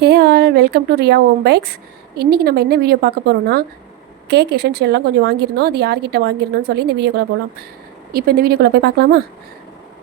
Hey all, welcome to Riya home bikes. இன்றைக்கி நம்ம என்ன வீடியோ பார்க்க போகிறோன்னா, கேக் எசென்ஷியல்லாம் கொஞ்சம் வாங்கியிருந்தோம். அது யார்கிட்ட வாங்கியிருந்தோம்னு சொல்லி இந்த வீடியோக்குள்ளே போகலாம். இப்போ இந்த வீடியோக்குள்ளே போய் பார்க்கலாமா?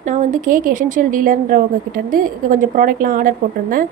நான் வந்து கேக் எசென்ஷியல் டீலர்ன்றவங்க கிட்டேருந்து கொஞ்சம் ப்ராடக்ட்லாம் ஆர்டர் போட்டிருந்தேன்.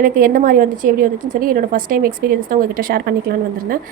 எனக்கு எந்த மாதிரி வந்துச்சு, எப்படி வந்துச்சுன்னு சொல்லி என்னோடய ஃபஸ்ட் டைம் எக்ஸ்பீரியன்ஸ் தான் உங்கள்கிட்ட ஷேர் பண்ணிக்கலான்னு வந்திருந்தேன்.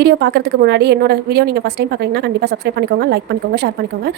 வீடியோ பார்க்குறதுக்கு முன்னாடி என்னோட வீடியோ நீங்கள் ஃபஸ்ட் டைம் பார்க்குறீங்கன்னா கண்டிப்பாக சப்ஸ்கிரைப் பண்ணிக்கோங்க, லைக் பண்ணிக்கோங்க, ஷேர் பண்ணிக்கோங்க.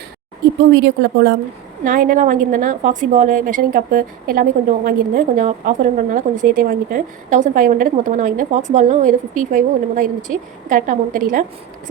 இப்போ வீடியோக்குள்ளே போகலாம். நான் என்னெல்லாம் வாங்கியிருந்தேன்னா, ஃபாக்ஸி பால், மெஷரிங் கப்பு எல்லாமே கொஞ்சம் வாங்கியிருந்தேன். கொஞ்சம் ஆஃபர்ன்றதுனால கொஞ்சம் சேர்த்தே வாங்கிட்டேன். 1500 மொத்தமாக நான் வாங்கினேன். ஃபாக்ஸ் பால்லாம் ஏதோ 55 என்னமோ தான் இருந்துச்சு. கரெக்டாக அமௌண்ட் தெரியல.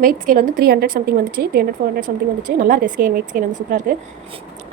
வெயிட் ஸ்கேல் வந்து 300 சம்திங் வந்துச்சு. 300-400 சம்திங் வந்துச்சு. நல்லா இருக்குது ஸ்கேல், வெயிட் ஸ்கேல் வந்து சூப்பராக இருக்குது.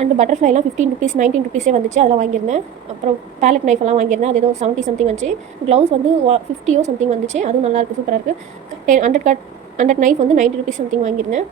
அண்ட் பட்டர்ஃப்ளைலாம் 15 ருபீஸ் 19 ருபீஸே வந்துச்சு. அதெல்லாம் வாங்கியிருந்தேன். அப்புறம் பேலட் நைஃப் எல்லாம் வாங்கியிருந்தேன். அது ஏதோ 70 சம்திங் வந்துச்சு. க்ளவுஸ் வந்து 50 சம்திங் வந்துச்சு. அதுவும் நல்லாயிருக்கு, சூப்பராக இருக்குது. 100 நைஃப் வந்து 90 ருபீஸ் சம்திங் வாங்கியிருந்தேன்.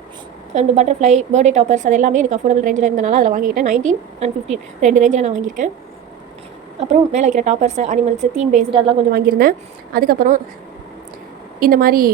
அண்ட் பட்டர்ஃப்ளை, பர்த்டே டாப்பர்ஸ் அது எல்லாமே எனக்கு அஃபோர்டபுள் ரேஞ்சில் இருந்தனால அதில் வாங்கிட்டேன். 19 and 15 2 ரேஞ்சில் நான் வாங்கியிருக்கேன். அப்புறம் மேலே வைக்கிற டாப்பர்ஸ், அனிமல்ஸ், தீம் பேஸ்டு அதெல்லாம் கொஞ்சம் வாங்கியிருந்தேன். அதுக்கப்புறம் இந்த மாதிரி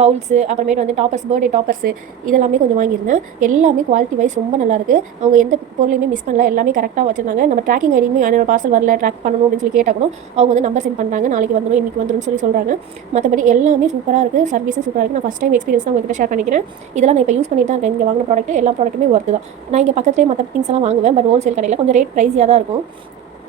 பவுல்ஸு, அப்புறமேட்டு வந்து டாப்பர்ஸ், பர்த்டே டாப்பர்ஸு இதெல்லாமே கொஞ்சம் வாங்கியிருந்தேன். எல்லாமே குவாலிட்டி வைஸ் ரொம்ப நல்லாயிருக்கு. அவங்க எந்த பொருளையுமே மிஸ் பண்ணல, எல்லாமே கரெக்டாக வச்சுருந்தாங்க. நம்ம ட்ராக்கிங் ஐடியுமே என்னோட பார்சல் வரல, ட்ராக் பண்ணணும் அப்படின்னு சொல்லி கேட்டால் கூட அவங்க வந்து நம்பர் சென்ட் பண்ணுறாங்க. நாளைக்கு வந்துடும், இன்றைக்கி வந்துடும் சொல்லி சொல்கிறாங்க. மற்றபடி எல்லாமே சூப்பராக இருக்குது, சர்வீஸும் சூப்பராக இருக்குது. நான் ஃபஸ்ட் டைம் எக்ஸ்பீரியன்ஸ் தான் உங்கள்கிட்ட ஷேர் பண்ணிக்கிறேன். இதெல்லாம் நான் இப்போ யூஸ் பண்ணிட்டு தான் இருக்கேன். இங்கே வாங்கின ப்ராடக்ட் எல்லா ப்ராடக்ட்டுமே ஒர்த்து தான். நான் இங்கே பக்கத்துலேயே மற்ற திங்ஸ் எல்லாம் வாங்குவேன். பட் ஹோல்சேல் கடையில் கொஞ்சம் ரேட் ப்ரைஸியாக தான் இருக்கும்.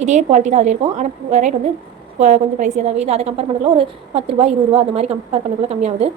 இதே குவாலிட்டி தான் அதில் இருக்கும். ஆனால் ரேட் வந்து கொஞ்சம் ப்ரைஸியாக தான் இருக்குது. இது அதை கம்பேர் பண்ணக்குள்ள ஒரு 10 ரூபா 20 ரூபா அந்த மாதிரி கம்பேர் பண்ணக்குள்ள கம்மியாகுது.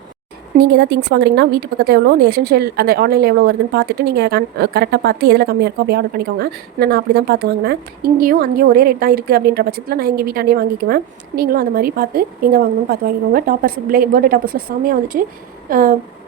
நீங்கள் எதாவது திங்ஸ் வாங்குறீங்கன்னா வீட்டு பக்கத்தில் எவ்வளோ, இந்த எசென்ஷியல் அந்த ஆன்லைனில் எவ்வளோ வருதுன்னு பார்த்துட்டு நீங்கள் கரெக்டாக பார்த்து எதில் கம்மியாக இருக்கோ அப்படி ஆர்டர் பண்ணிக்கோங்க. நான் அப்படி தான் பார்த்து வாங்கினேன். இங்கேயும் அங்கேயும் ஒரே ரேட் தான் இருக்குது அப்படின்ற பட்சத்தில் நான் எங்கள் வீட்டாண்டே வாங்கிக்குவேன். நீங்களும் அந்த மாதிரி பார்த்து எங்கே வாங்கணும்னு பார்த்து வாங்கிக்கோங்க. டாப்பர்ஸ், பர்த்டே டாப்பர்ஸில் செம்மையாக வந்துச்சு.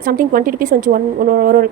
சம்திங் 20 ருபீஸ் வந்துச்சு ஒரு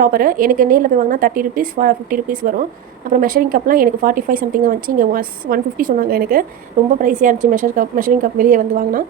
டாப்பரு. எனக்கு நேரில் போய் வாங்கினா 30 ருபீஸ் 50 ருபீஸ் வரும். அப்புறம் மெஷரிங் கப்லாம் எனக்கு 45 சம்திங் தான் வந்துச்சு. இங்கே 150 சொன்னாங்க. எனக்கு ரொம்ப ப்ரைஸியாக இருந்துச்சு மெஷரிங் கப் வெளியே வந்து வாங்கினா.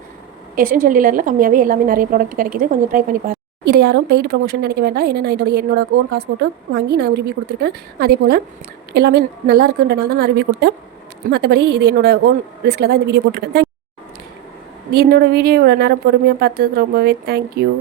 எசென்ஷியல் டீலரில் கம்மியாகவே எல்லாமே நிறைய ப்ராடக்ட் கிடைக்கிது. கொஞ்சம் ட்ரை பண்ணி பாருங்கள். இதை யாரும் பெய்டு ப்ரொமோஷன் நினைக்க வேண்டாம். ஏன்னா நான் என்னோட ஓன் காசு போட்டு வாங்கி நான் ரிவ்யூ கொடுத்துருக்கேன். அதே போல் எல்லாமே நல்லா இருக்குன்றனால தான் நான் ரிவ்யூ கொடுத்தேன். மற்றபடி இது என்னோட ஓன் ரிஸ்கில் தான் இந்த வீடியோ போட்டிருக்கேன். என்னோடய வீடியோ இவ்வளோ நேரம் பொறுமையாக பார்த்ததுக்கு ரொம்பவே தேங்க்யூ.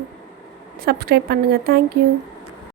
சப்ஸ்கிரைப் பண்ணுங்கள். தேங்க்யூ.